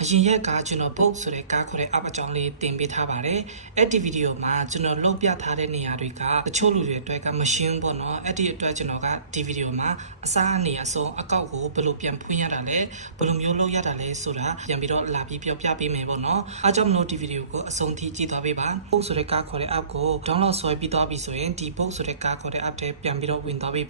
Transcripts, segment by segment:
အရင်ရက်ကကျွန်တော် book ဆိုတဲ့ကားခေါ်တဲ့ app အကြောင်းလေးတင်ပေးထားပါတယ်အဲ့ဒီဗီဒီယိုမှာကျွန်တော်လုပ်ပြထားတဲ့နေရာတွေကတချို့လူတွေအတွက်ကမရှင်းပေါ့နော်အဲ့ဒီအတွက်ကျွန်တော်ကဒီဗီဒီယိုမှာအစားအနေအဆုံးအကောက်ကိုဘယ်လိုပြန်ဖွင့်ရတာလဲဘယ်လိုမျိုးလုပ်ရတာလဲဆိုတာပြန်ပြီးတော့လာပြီးပြောပြပေးမယ်ပေါ့နော်အားကြောင့်မလို့ဒီဗီဒီယိုကိုအဆုံးထိကြည့်သွားပေးပါ book ဆိုတဲ့ကားခေါ်တဲ့ app ကို download ဆွဲပြီးသွားပြီဆိုရင်ဒီ book ဆိုတဲ့ကားခေါ်တဲ့ app ထဲပြန်ပြီးတော့ဝင်သွားပေး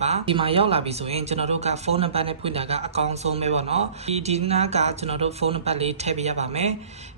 ပါဒီမှာရောက်လာပြီဆိုရင်ကျွန်တော်တို့ကဖုန်းနံပါတ်နဲ့ဖွင့်တာကအကောင်းဆုံးပဲပေါ့နော်ဒီနားကကျွန်တော်တို့ဖုန်းနံပါတ်လေးထည့်ပေးရပါမယ်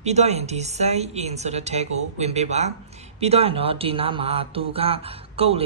ပြီးတော့ရင်ဒီ sign in ဆိုတဲ့ထဲကိုဝင်ပေးပါပြီးတော့ရင်တော့ဒီနားမှာသူကကုတ်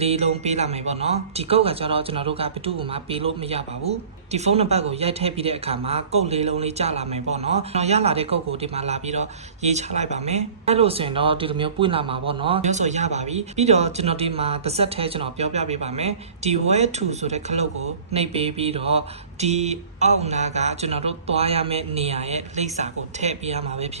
လေးလုံးပေးလာမယ်ပေါ့နော်ဒီကုတ်ကကျတော့ကျွန်တော်တို့ကဘယ်သူ့မှပေးလို့မရပါဘူးဒီဖုန်းနံပါတ်ကိုရိုက်ထည့်ပြီးတဲ့အခါမှာကုတ်လေးလုံးလေးကျလာမယ်ပေါ့နော်ကျွန်တော်ရလာတဲ့ကုတ်ကိုဒီမှာလာပြီးတော့ရေးချလိုက်ပါမယ်အဲ့လိုဆိုရင်တော့ဒီလိုမျိုးပွင့်လာမှာပေါ့နော်မျိုးဆိုရပါပြီပြီးတော့ကျွန်တော်ဒီမှာတစ်ဆက်ထဲကျွန်တော်ပြောပြပေးပါမယ်ဒီ where to ဆိုတဲ့ခလုတ်ကိုနှိပ်ပေးပြီးတော့ဒီအောက်နာကကျွန်တော်တို့သွားရမယ့်နေရာရဲ့လိပ်စာကိုထည့်ပေးရမှာပဲဖြ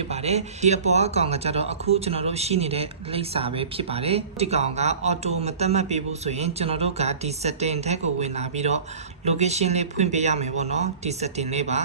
စ်ပါတယ်ဒီအပေါ်အကောင်ကကြတော့အခုကျွန်တော်တို့ရှိနေတဲ့လိပ်စာပဲဖြစ်ပါတယ်ဒီကောင်က auto မသတ်မှတ်ပေးဖို့ဆိုရင်ကျွန်တော်တို့ကဒီ setting ထက်ကိုဝင်လာပြီးတော့ location လေးဖွင့်ပေးရမယ်ပေါ့နော်ဒီ setting လေးပါ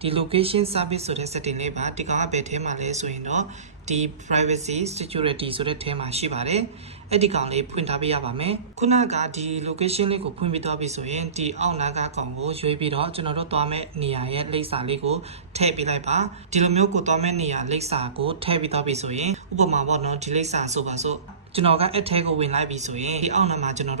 ဒီ location service ဆိုတဲ့ setting လေးပါဒီကောင်ကဘယ်ထဲမှာလဲဆိုရင်တော့ဒီ privacy security ဆိုတဲ့ထဲမှာရှိပါတယ်အဲ့ဒီကောင်လေးဖွင့်ထားပေးရပါမယ်ခုနကဒီ location လေးကိုဖွင့်ပြီးတော့ပြီဆိုရင်ဒီအောက်နာကကောင်ကိုရွေးပြီးတော့ကျွန်တော်တို့သွားမဲ့နေရာရဲ့လိပ်စာလေးကိုထည့်ပေးလိုက်ပါဒီလိုမျိုးကိုသွားမဲ့နေရာလိပ်စာကိုထည့်ပြီးတော့ပြီဆိုရင်ဥပမာပေါ့နော်ဒီလိပ်စာဆိုပါစို့ကျွန်တော်ကအထက်ကိုဝင်လိုက်ပြီဆိုရင်ဒီအောက်နာမှာကျွန်တော်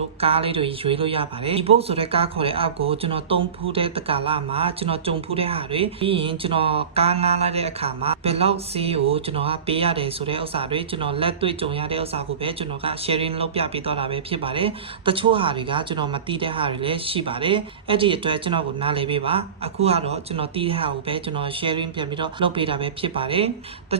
တို့ကားလေးတွေရွေးလို့ရပါတယ်ဒီ book ဆိုတဲ့ကားခေါ်တဲ့ app ကိုကျွန်တော်သုံးဖူးတဲ့တက္ကလာမှာကျွန်တော်ကြုံဖူးတဲ့ဟာတွေပြီးရင်ကျွန်တော်ကားငားလိုက်တဲ့အခါမှာဘယ်လောက်ဆေးကိုကျွန်တော်ကပေးရတယ်ဆိုတဲ့ဥစ္စာတွေကျွန်တော်လက်တွေ့ကြုံရတဲ့ဥစ္စာကိုပဲကျွန်တော်က sharing လုပ်ပြပေးသွားတာပဲဖြစ်ပါတယ်တချို့ဟာတွေကကျွန်တော်မသိတဲ့ဟာတွေလည်းရှိပါတယ်အဲ့ဒီအတွက်ကျွန်တော်ကိုနားလည်ပေးပါအခုကတော့ကျွန်တော်သိတဲ့ဟာကိုပဲကျွန်တော် sharing ပြန်ပြီးတော့လုပ်ပေးတာပဲဖြစ်ပါတယ်တ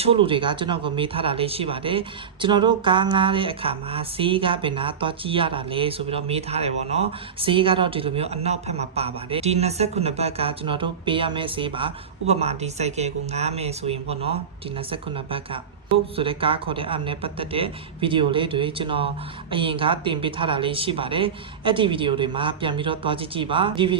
ချို့လူတွေကကျွန်တော်ကိုမေးထားတာလေးရှိပါတယ်ကျွန်တော်တို့ကားငားအခါမှာဈေးကဘယ်နာတော့ကြည့်ရတာလဲဆိုပြီးတော့မေးထားတယ်ပေါ့နော်ဈေးကတော့ဒီလိုမျိုးအနောက်ဘက်မှာပါပါတယ်ဒီ29ဘက်ကကျွန်တော်တို့ပေးရမယ့်ဈေးပါဥပမာဒီစိုက်ကယ်ကိုငားမယ်ဆိုရင်ပေါ့နော်ဒီ29ဘက်ကbook ဆိုတဲ့ကားခေါ်တဲ့ app နဲ့ပတ်သက်တဲ့ဗီဒီယိုလေးတွေကျွန်တော်အရင်ကတင်ပေးထားတာလေးရှိပါတယ်အဲ့ဒီဗီဒီယိုတွေမှာပြန်ပြီးတော့တွားကြည့်ပါဒီဗီ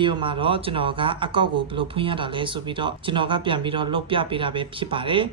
ဒီယိုမှာတော့ကျွန်တော်ကအကောက်ကိုဘယ်လိုဖွင့်ရတာလဲဆိုပြီးတော့ကျွန်တော်ကပြန်ပြီးတော့လုပ်ပြပေးတာပဲဖြစ်ပါတယ်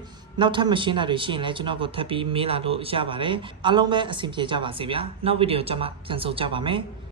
နောက်ထပ်မရှင်းတာတွေရှိရင်လည်းကျွန်တော်ကိုထပ်ပြီးမေးလာလို့ရပါတယ်အားလုံးပဲအဆင်ပြေကြပါစေဗျာနောက်ဗီဒီယိုကျမှပြန်ဆုံကြပါမယ်